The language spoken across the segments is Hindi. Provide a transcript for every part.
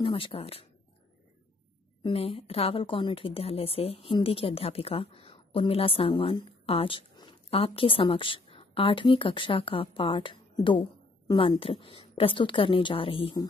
नमस्कार। मैं रावल कॉन्वेंट विद्यालय से हिंदी की अध्यापिका उर्मिला सांगवान आज आपके समक्ष 8वीं कक्षा का पाठ 2 मंत्र प्रस्तुत करने जा रही हूँ।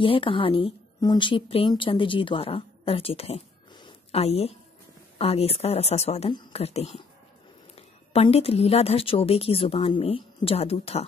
यह कहानी मुंशी प्रेमचंद जी द्वारा रचित है। आइए आगे इसका रसास्वादन करते हैं। पंडित लीलाधर चौबे की जुबान में जादू था।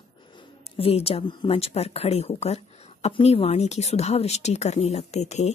वे जब मंच पर खड़े होकर अपनी वाणी की सुधावृष्टि करने लगते थे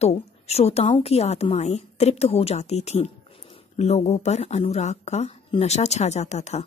तो श्रोताओं की आत्माएं तृप्त हो जाती थीं। लोगों पर अनुराग का नशा छा जाता था।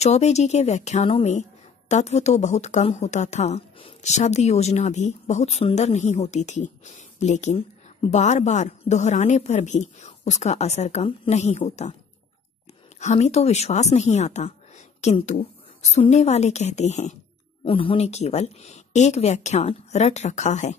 चौबे जी के व्याख्यानों में तत्व तो बहुत कम होता था, शब्द योजना भी बहुत सुंदर नहीं होती थी, लेकिन बार बार दोहराने पर भी उसका असर कम नहीं होता। हमें तो विश्वास नहीं आता, किंतु सुनने वाले कहते हैं उन्होंने केवल एक व्याख्यान रट रखा है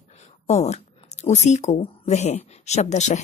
और उसी को वह शब्दशः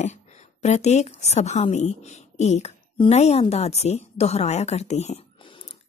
प्रत्येक सभा में एक नए अंदाज से दोहराया करते हैं।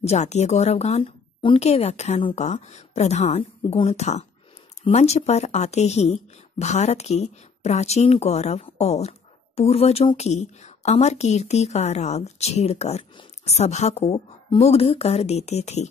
जातीय गौरवगान उनके व्याख्यानों का प्रधान गुण था। मंच पर आते ही भारत के प्राचीन गौरव और पूर्वजों की अमर कीर्ति का राग छेड़कर सभा को मुग्ध कर देते थे।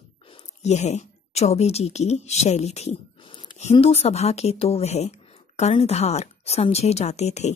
यह चौबे जी की शैली थी। हिंदू सभा के तो वह कर्णधार समझे जाते थे।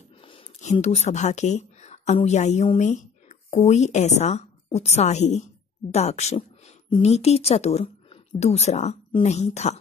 हिंदू सभा के अनुयायियों में कोई ऐसा उत्साही, दक्ष, नीति चतुर दूसरा नहीं था।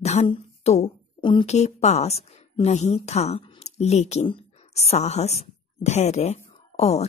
धन तो उनके पास नहीं था, लेकिन साहस, धैर्य और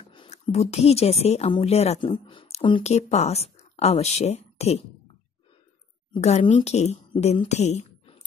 बुद्धि जैसे अमूल्य रत्न उनके पास अवश्य थे। गर्मी के दिन थे।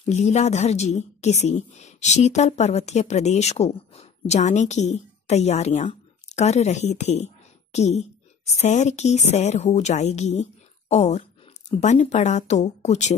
लीलाधर जी किसी शीतल पर्वतीय प्रदेश को जाने की तैयारियां कर रहे थे कि सैर की सैर हो जाएगी और बन पड़ा तो कुछ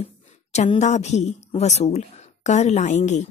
चंदा भी वसूल कर लाएंगे।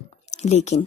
लेकिन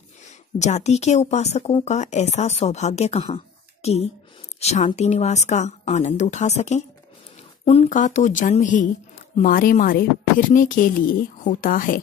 जाति के उपासकों का ऐसा सौभाग्य कहाँ कि शांति निवास का आनंद उठा सकें। उनका तो जन्म ही मारे मारे फिरने के लिए होता है।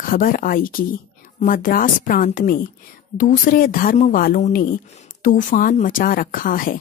खबर आई कि मद्रास प्रांत में दूसरे धर्म वालों ने तूफान मचा रखा है।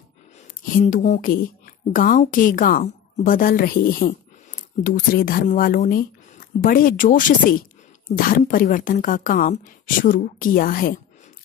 हिंदुओं के गांव बदल रहे हैं। दूसरे धर्म वालों ने बड़े जोश से धर्म परिवर्तन का काम शुरू किया है।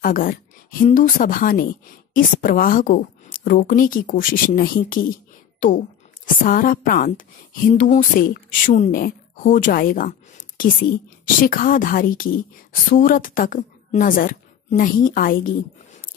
अगर हिंदू सभा ने इस प्रवाह को रोकने की कोशिश नहीं की तो सारा प्रांत हिंदुओं से शून्य हो जाएगा। किसी शिखाधारी की सूरत तक नजर नहीं आएगी।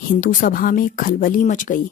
हिंदू सभा में खलबली मच गई।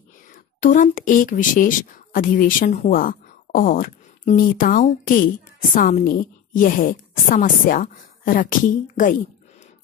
तुरंत एक विशेष अधिवेशन हुआ और नेताओं के सामने यह समस्या रखी गई।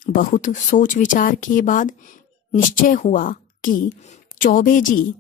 बहुत सोच विचार के बाद निश्चय हुआ कि चौबे जी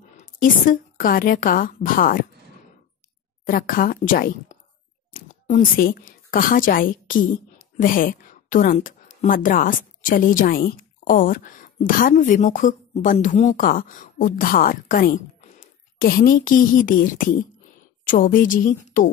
इस कार्य का भार रखा जाए। उनसे कहा जाए कि वह तुरंत मद्रास चले जाएं और धर्म विमुख बंधुओं का उद्धार करें। कहने की ही देर थी। चौबे जी तो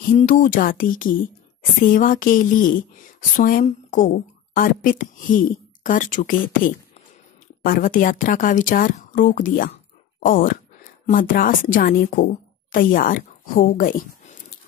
हिंदू जाति की सेवा के लिए स्वयं को अर्पित ही कर चुके थे। पर्वत यात्रा का विचार रोक दिया और मद्रास जाने को तैयार हो गए।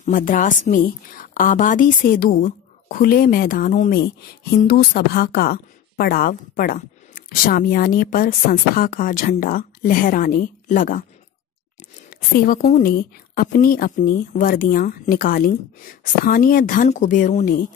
मद्रास में आबादी से दूर खुले मैदानों में हिंदू सभा का पड़ाव पड़ा। शामियाने पर संस्था का झंडा लहराने लगा। सेवकों ने अपनी अपनी वर्दियां निकाली। स्थानीय धन कुबेरों ने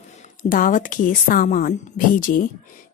दावत के सामान भेजे।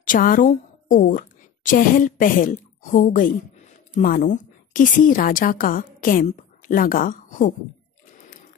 चारों ओर चहल पहल हो गई, मानो किसी राजा का कैंप लगा हो।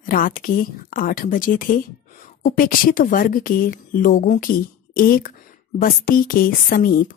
रात के 8 बजे थे। उपेक्षित वर्ग के लोगों की एक बस्ती के समीप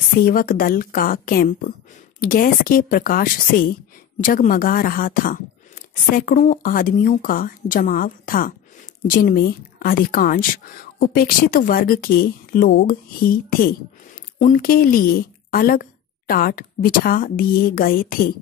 सेवक दल का कैंप गैस के प्रकाश से जगमगा रहा था। सैकड़ों आदमियों का जमाव था, जिनमें अधिकांश उपेक्षित वर्ग के लोग ही थे। उनके लिए अलग टाट बिछा दिए गए थे।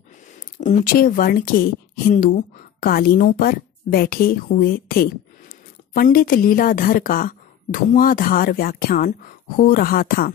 ऊंचे वर्ण के हिंदू कालीनों पर बैठे हुए थे। पंडित लीलाधर का धुआंधार व्याख्यान हो रहा था।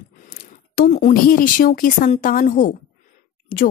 तुम उन्हीं ऋषियों की संतान हो जो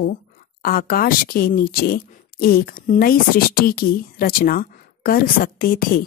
आकाश के नीचे एक नई सृष्टि की रचना कर सकते थे,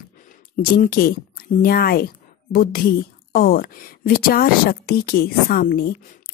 जिनके न्याय, बुद्धि और विचार शक्ति के सामने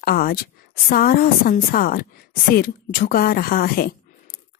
आज सारा संसार सिर झुका रहा है।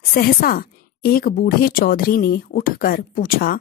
सहसा एक बूढ़े चौधरी ने उठकर पूछा,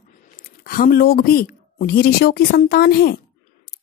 हम लोग भी उन्हीं ऋषियों की संतान हैं?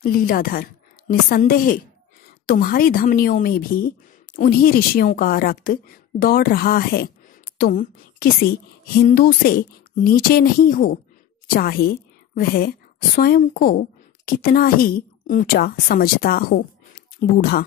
लीलाधर, निसंदेह तुम्हारी धमनियों में भी उन्हीं ऋषियों का रक्त दौड़ रहा है। तुम किसी हिंदू से नीचे नहीं हो, चाहे वह स्वयं को कितना ही ऊंचा समझता हो। बूढ़ा,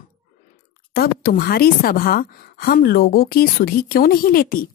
तब तुम्हारी सभा हम लोगों की सुधि क्यों नहीं लेती?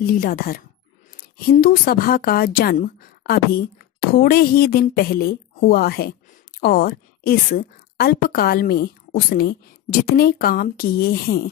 लीलाधर, हिंदू सभा का जन्म अभी थोड़े ही दिन पहले हुआ है और इस अल्पकाल में उसने जितने काम किए हैं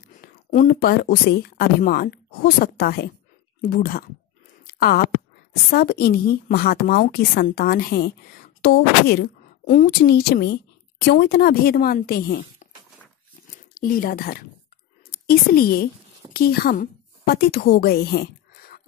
उन पर उसे अभिमान हो सकता है। बूढ़ा, आप सब इन्हीं महात्माओं की संतान हैं, तो फिर ऊंच नीच में क्यों इतना भेद मानते हैं? लीलाधर, इसलिए कि हम पतित हो गए हैं,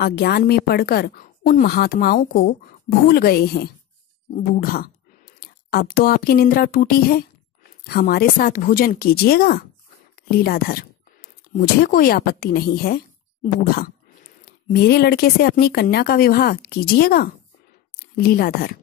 अज्ञान में पड़कर उन महात्माओं को भूल गए हैं। बूढ़ा, अब तो आपकी निंद्रा टूटी है, हमारे साथ भोजन कीजिएगा। लीलाधर, मुझे कोई आपत्ति नहीं है। बूढ़ा, मेरे लड़के से अपनी कन्या का विवाह कीजिएगा। लीलाधर,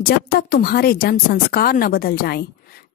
जब तक तुम्हारे जन्म संस्कार न बदल जाएं,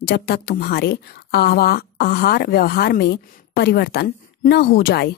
जब तक तुम्हारे आहार व्यवहार में परिवर्तन न हो जाए,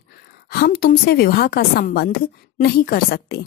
हम तुमसे विवाह का संबंध नहीं कर सकते।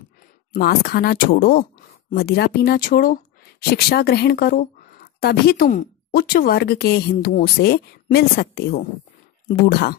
मांस खाना छोड़ो, मदिरा पीना छोड़ो, शिक्षा ग्रहण करो, तभी तुम उच्च वर्ग के हिंदुओं से मिल सकते हो। बूढ़ा,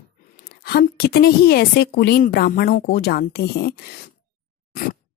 हम कितने ही ऐसे कुलीन ब्राह्मणों को जानते हैं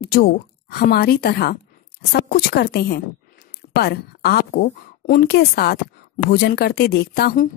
जो हमारी तरह सब कुछ करते हैं, पर आपको उनके साथ भोजन करते देखता हूँ।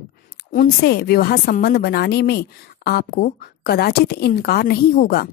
उनसे विवाह संबंध बनाने में आपको कदाचित इनकार नहीं होगा।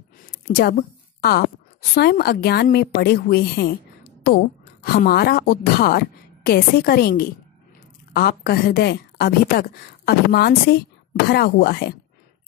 जब आप स्वयं अज्ञान में पड़े हुए हैं तो हमारा उद्धार कैसे करेंगे? आपका हृदय अभी तक अभिमान से भरा हुआ है।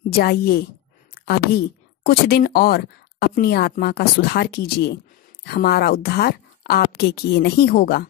जाइए, अभी कुछ दिन और अपनी आत्मा का सुधार कीजिए, हमारा उद्धार आपके किए नहीं होगा।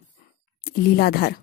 लीलाधर,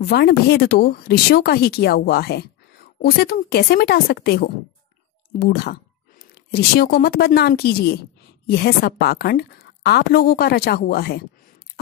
वर्ण भेद तो ऋषियों का ही किया हुआ है, उसे तुम कैसे मिटा सकते हो? बूढ़ा, ऋषियों को मत बदनाम कीजिए, यह सब पाखंड आप लोगों का रचा हुआ है।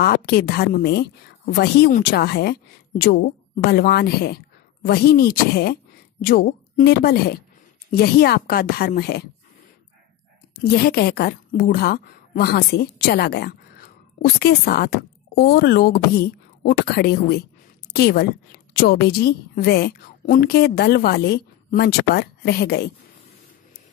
आपके धर्म में वही ऊंचा है जो बलवान है, वही नीच है जो निर्बल है, यही आपका धर्म है। यह कहकर बूढ़ा वहां से चला गया। उसके साथ और लोग भी उठ खड़े हुए, केवल चौबे जी व उनके दल वाले मंच पर रह गए।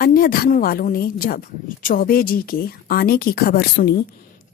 अन्य धर्म वालों ने जब चौबे जी के आने की खबर सुनी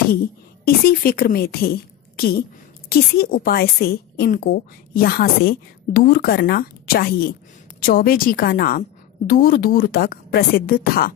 थी, इसी फिक्र में थे कि किसी उपाय से इनको यहाँ से दूर करना चाहिए। चौबे जी का नाम दूर दूर तक प्रसिद्ध था।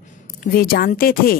वे जानते थे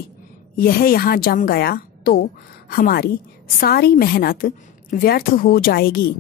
यह यहाँ जम गया तो हमारी सारी मेहनत व्यर्थ हो जाएगी।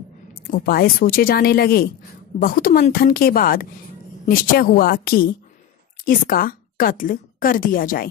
उपाय सोचे जाने लगे। बहुत मंथन के बाद निश्चय हुआ कि इसका कत्ल कर दिया जाए।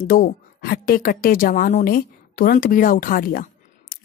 2 हट्टे कट्टे जवानों ने तुरंत बीड़ा उठा लिया।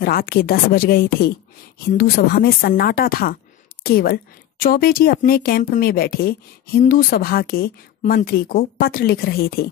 रात के 10 बज गए थे। हिंदू सभा में सन्नाटा था। केवल चौबे जी अपने कैंप में बैठे हिंदू सभा के मंत्री को पत्र लिख रहे थे।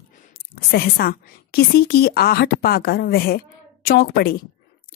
सहसा किसी की आहट पाकर वह चौंक पड़े।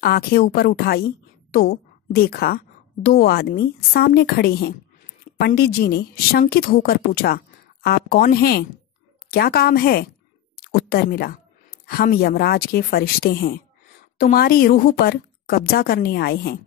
आंखें ऊपर उठाई तो देखा 2 आदमी सामने खड़े हैं। पंडित जी ने शंकित होकर पूछा, आप कौन हैं? क्या काम है? उत्तर मिला, हम यमराज के फरिश्ते हैं, तुम्हारी रूह पर कब्जा करने आए हैं।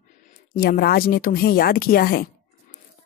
यमराज ने तुम्हें याद किया है।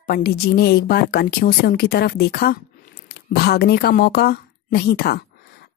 पंडित जी ने एक बार कनखियों से उनकी तरफ देखा। भागने का मौका नहीं था।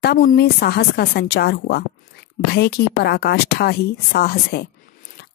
तब उनमें साहस का संचार हुआ। भय की पराकाष्ठा ही साहस है।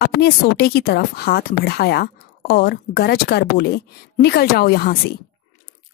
अपने सोटे की तरफ हाथ बढ़ाया और गरज कर बोले, निकल जाओ यहाँ से।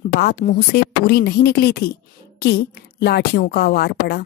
बात मुंह से पूरी नहीं निकली थी कि लाठियों का वार पड़ा।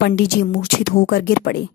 पंडित जी मूर्छित होकर गिर पड़े।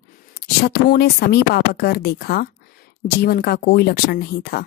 शत्रुओं ने समीप आकर देखा, जीवन का कोई लक्षण नहीं था।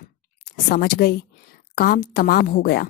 समझ गए काम तमाम हो गया।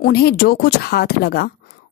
उन्हें जो कुछ हाथ लगा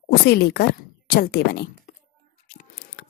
उसे लेकर चलते बने।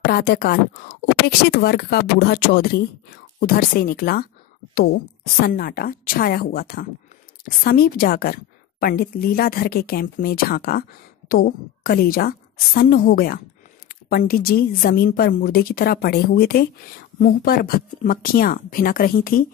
प्रातःकाल उपेक्षित वर्ग का बूढ़ा चौधरी उधर से निकला तो सन्नाटा छाया हुआ था। समीप जाकर पंडित लीलाधर के कैंप में झांका तो कलेजा सन्न हो गया। पंडित जी जमीन पर मुर्दे की तरह पड़े हुए थे। मुंह पर मक्खियां भिनक रही थी।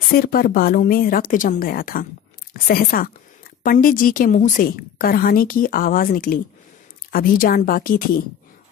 सिर पर बालों में रक्त जम गया था। सहसा पंडित जी के मुंह से करहाने की आवाज निकली। अभी जान बाकी थी।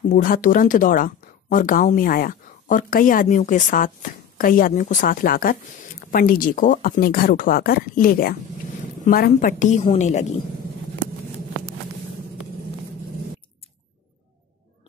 बूढ़ा तुरंत दौड़ा और गांव में आया और कई आदमियों को साथ लाकर पंडित जी को अपने घर उठवाकर ले गया। मरहम पट्टी होने लगी।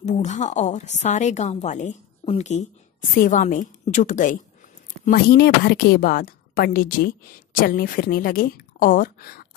बूढ़ा और सारे गांव वाले उनकी सेवा में जुट गए। महीने भर के बाद पंडित जी चलने फिरने लगे और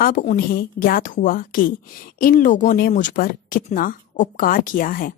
अब उन्हें ज्ञात हुआ कि इन लोगों ने मुझ पर कितना उपकार किया है।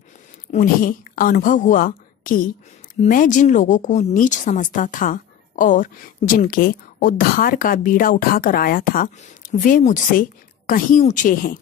उन्हें अनुभव हुआ कि मैं जिन लोगों को नीच समझता था और जिनके उद्धार का बीड़ा उठाकर आया था, वे मुझसे कहीं ऊंचे हैं।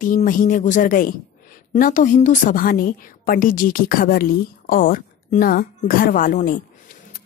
3 महीने गुजर गए। न तो हिंदू सभा ने पंडित जी की खबर ली और न घर वालों ने।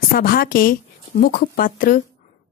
सभा के मुखपत्र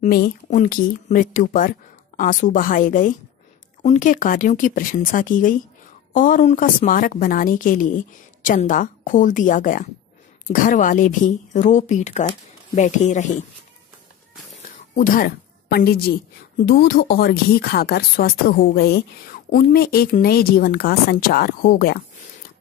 में उनकी मृत्यु पर आंसू बहाए गए। उनके कार्यों की प्रशंसा की गई और उनका स्मारक बनाने के लिए चंदा खोल दिया गया। घर वाले भी रो पीट कर बैठे रहे। उधर पंडित जी दूध और घी खाकर स्वस्थ हो गए। उनमें एक नए जीवन का संचार हो गया।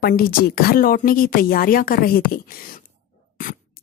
पंडित जी घर लौटने की तैयारियां कर रहे थे।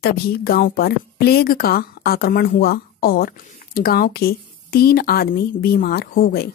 तभी गांव पर प्लेग का आक्रमण हुआ और गांव के 3 आदमी बीमार हो गए।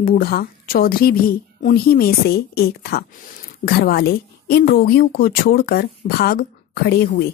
बूढ़ा चौधरी भी उन्हीं में से एक था। घर वाले इन रोगियों को छोड़कर भाग खड़े हुए।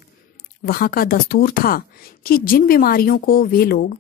वहां का दस्तूर था कि जिन बीमारियों को वे लोग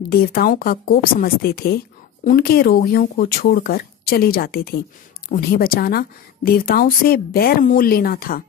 देवताओं का कोप समझते थे, उनके रोगियों को छोड़कर चले जाते थे। उन्हें बचाना देवताओं से बैर मोल लेना था।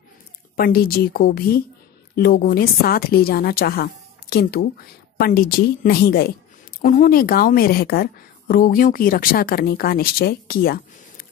पंडित जी को भी लोगों ने साथ ले जाना चाहा, किंतु पंडित जी नहीं गए। उन्होंने गांव में रहकर रोगियों की रक्षा करने का निश्चय किया।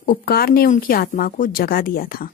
उपकार ने उनकी आत्मा को जगा दिया था।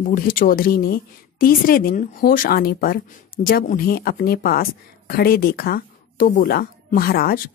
बूढ़े चौधरी ने तीसरे दिन होश आने पर जब उन्हें अपने पास खड़े देखा तो बोला, महाराज,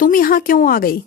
तुम यहाँ क्यों आ गई?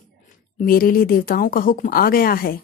मेरे लिए देवताओं का हुक्म आ गया है।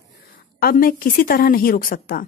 अब मैं किसी तरह नहीं रुक सकता।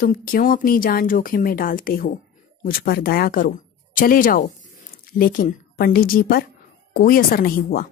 तुम क्यों अपनी जान जोखिम में डालते हो? मुझ पर दया करो, चले जाओ। लेकिन पंडित जी पर कोई असर नहीं हुआ।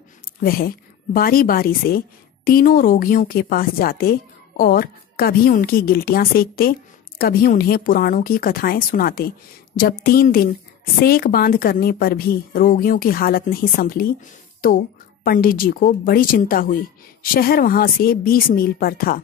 वह बारी बारी से तीनों रोगियों के पास जाते और कभी उनकी गिल्टियां सेकते, कभी उन्हें पुराणों की कथाएं सुनाते। जब 3 दिन सेक बांध करने पर भी रोगियों की हालत नहीं संभली तो पंडित जी को बड़ी चिंता हुई। शहर वहां से 20 मील पर था।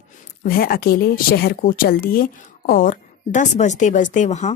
वह अकेले शहर को चल दिए और 10 बजते बजते वहां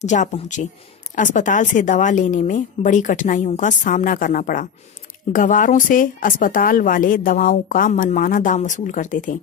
जा पहुंचे। अस्पताल से दवा लेने में बड़ी कठिनाइयों का सामना करना पड़ा। गवारों से अस्पताल वाले दवाओं का मनमाना दाम वसूल करते थे।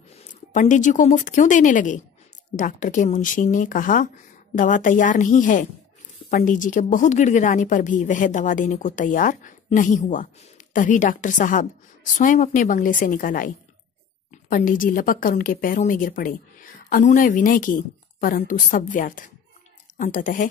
पंडित जी को मुफ्त क्यों देने लगे? डॉक्टर के मुंशी ने कहा, दवा तैयार नहीं है। पंडित जी के बहुत गिड़गिड़ाने पर भी वह दवा देने को तैयार नहीं हुआ। तभी डॉक्टर साहब स्वयं अपने बंगले से निकल आए। पंडित जी लपक कर उनके पैरों में गिर पड़े। अनुनय विनय की, परंतु सब व्यर्थ। अंततः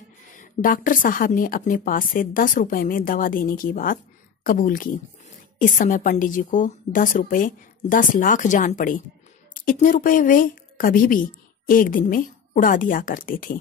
डॉक्टर साहब ने अपने पास से 10 रुपए में दवा देने की बात कबूल की। इस समय पंडित जी को 10 रुपए 10 लाख जान पड़े। इतने रुपए वे कभी भी एक दिन में उड़ा दिया करते थे,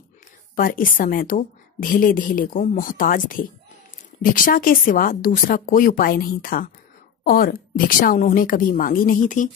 पर इस समय तो धेले धेले को मोहताज थे। भिक्षा के सिवा दूसरा कोई उपाय नहीं था और भिक्षा उन्होंने कभी मांगी नहीं थी।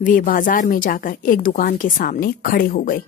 वे बाजार में जाकर एक दुकान के सामने खड़े हो गए।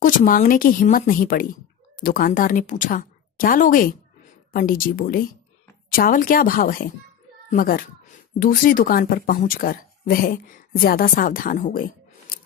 कुछ मांगने की हिम्मत नहीं पड़ी। दुकानदार ने पूछा, क्या लोगे? पंडित जी बोले, चावल क्या भाव है? मगर दूसरी दुकान पर पहुंचकर वह ज्यादा सावधान हो गए।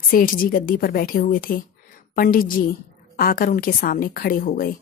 सेठ जी गद्दी पर बैठे हुए थे। पंडित जी आकर उनके सामने खड़े हो गए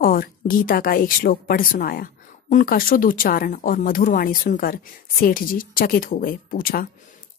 और गीता का एक श्लोक पढ़ सुनाया। उनका शुद्ध उच्चारण और मधुर वाणी सुनकर सेठ जी चकित हो गए। पूछा,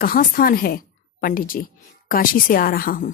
कहाँ स्थान है? पंडित जी, काशी से आ रहा हूँ।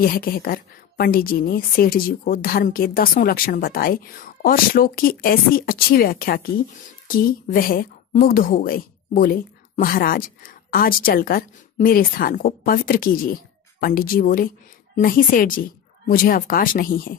यह कहकर पंडित जी ने सेठ जी को धर्म के 10 लक्षण बताए और श्लोक की ऐसी अच्छी व्याख्या की कि वह मुग्ध हो गए। बोले, महाराज, आज चलकर मेरे स्थान को पवित्र कीजिए। पंडित जी बोले, नहीं सेठ जी, मुझे अवकाश नहीं है।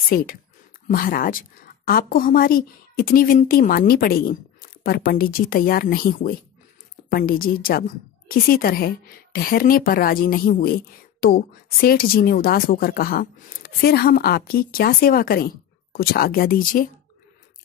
सेठ, महाराज, आपको हमारी इतनी विनती माननी पड़ेगी। पर पंडित जी तैयार नहीं हुए। पंडित जी जब किसी तरह ठहरने पर राजी नहीं हुए तो सेठ जी ने उदास होकर कहा, फिर हम आपकी क्या सेवा करें? कुछ आज्ञा दीजिए।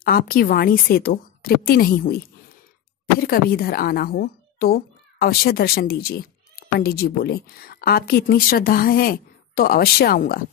आपकी वाणी से तो तृप्ति नहीं हुई। फिर कभी इधर आना हो तो अवश्य दर्शन दीजिए। पंडित जी बोले, आपकी इतनी श्रद्धा है तो अवश्य आऊंगा।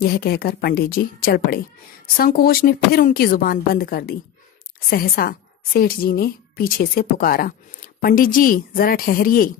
यह कहकर पंडित जी चल पड़े। संकोच ने फिर उनकी जुबान बंद कर दी। सहसा सेठ जी ने पीछे से पुकारा, पंडित जी जरा ठहरिए।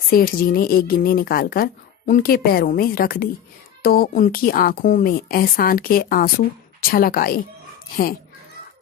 सेठ जी ने एक गिन्नी निकालकर उनके पैरों में रख दी तो उनकी आंखों में एहसान के आंसू छलक आए हैं।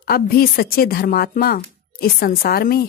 अब भी सच्चे धर्मात्मा इस संसार में।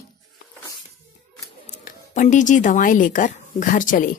पंडित जी दवाएं लेकर घर चले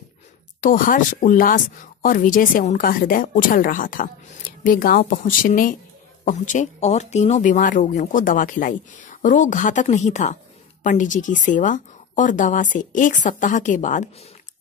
तो हर्ष, उल्लास और विजय से उनका हृदय उछल रहा था। वे गांव पहुंचे और तीनों बीमार रोगियों को दवा खिलाई। रोग घातक नहीं था। पंडित जी की सेवा और दवा से 1 सप्ताह के बाद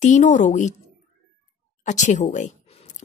तीनों रोगी अच्छे हो गए।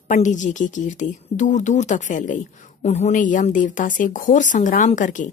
पंडित जी की कीर्ति दूर दूर तक फैल गई। उन्होंने यम देवता से घोर संग्राम करके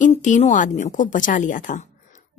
इन तीनों आदमियों को बचा लिया था।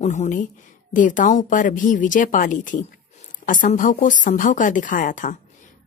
उन्होंने देवताओं पर भी विजय पा ली थी। असंभव को संभव कर दिखाया था।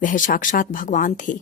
वह साक्षात भगवान थे।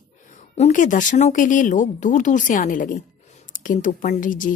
उनके दर्शनों के लिए लोग दूर दूर से आने लगे। किंतु पंडित जी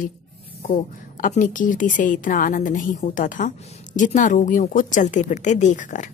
को अपनी कीर्ति से इतना आनंद नहीं होता था जितना रोगियों को चलते फिरते देखकर।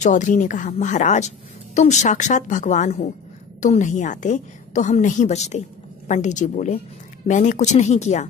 चौधरी ने कहा, महाराज, तुम साक्षात भगवान हो। तुम नहीं आते तो हम नहीं बचते। पंडित जी बोले, मैंने कुछ नहीं किया।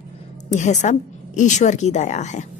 यह सब ईश्वर की दया है।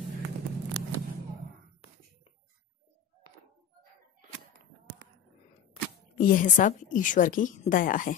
यह सब ईश्वर की दया है।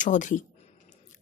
चौधरी,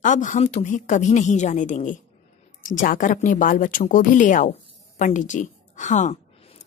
अब हम तुम्हें कभी नहीं जाने देंगे। जाकर अपने बाल बच्चों को भी ले आओ। पंडित जी, हाँ,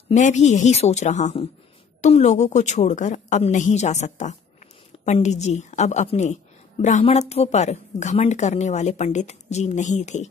मैं भी यही सोच रहा हूँ। तुम लोगों को छोड़कर अब नहीं जा सकता। पंडित जी अब अपने ब्राह्मणत्व पर घमंड करने वाले पंडित जी नहीं थे।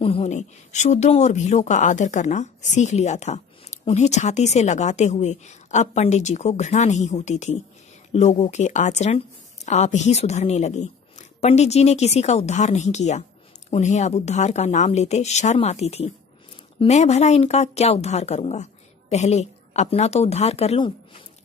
उन्होंने शूद्रों और भीलों का आदर करना सीख लिया था। उन्हें छाती से लगाते हुए अब पंडित जी को घृणा नहीं होती थी। लोगों के आचरण आप ही सुधरने लगे। पंडित जी ने किसी का उद्धार नहीं किया। उन्हें अब उद्धार का नाम लेते शर्म आती थी। मैं भला इनका क्या उद्धार करूंगा? पहले अपना तो उद्धार कर लूं।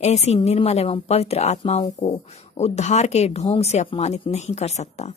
ऐसी निर्मल एवं पवित्र आत्माओं को उद्धार के ढोंग से अपमानित नहीं कर सकता।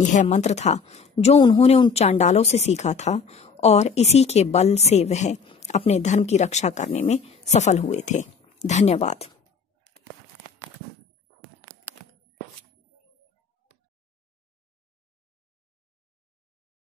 यह मंत्र था जो उन्होंने उन चांडालों से सीखा था और इसी के बल से वह अपने धर्म की रक्षा करने में सफल हुए थे। धन्यवाद।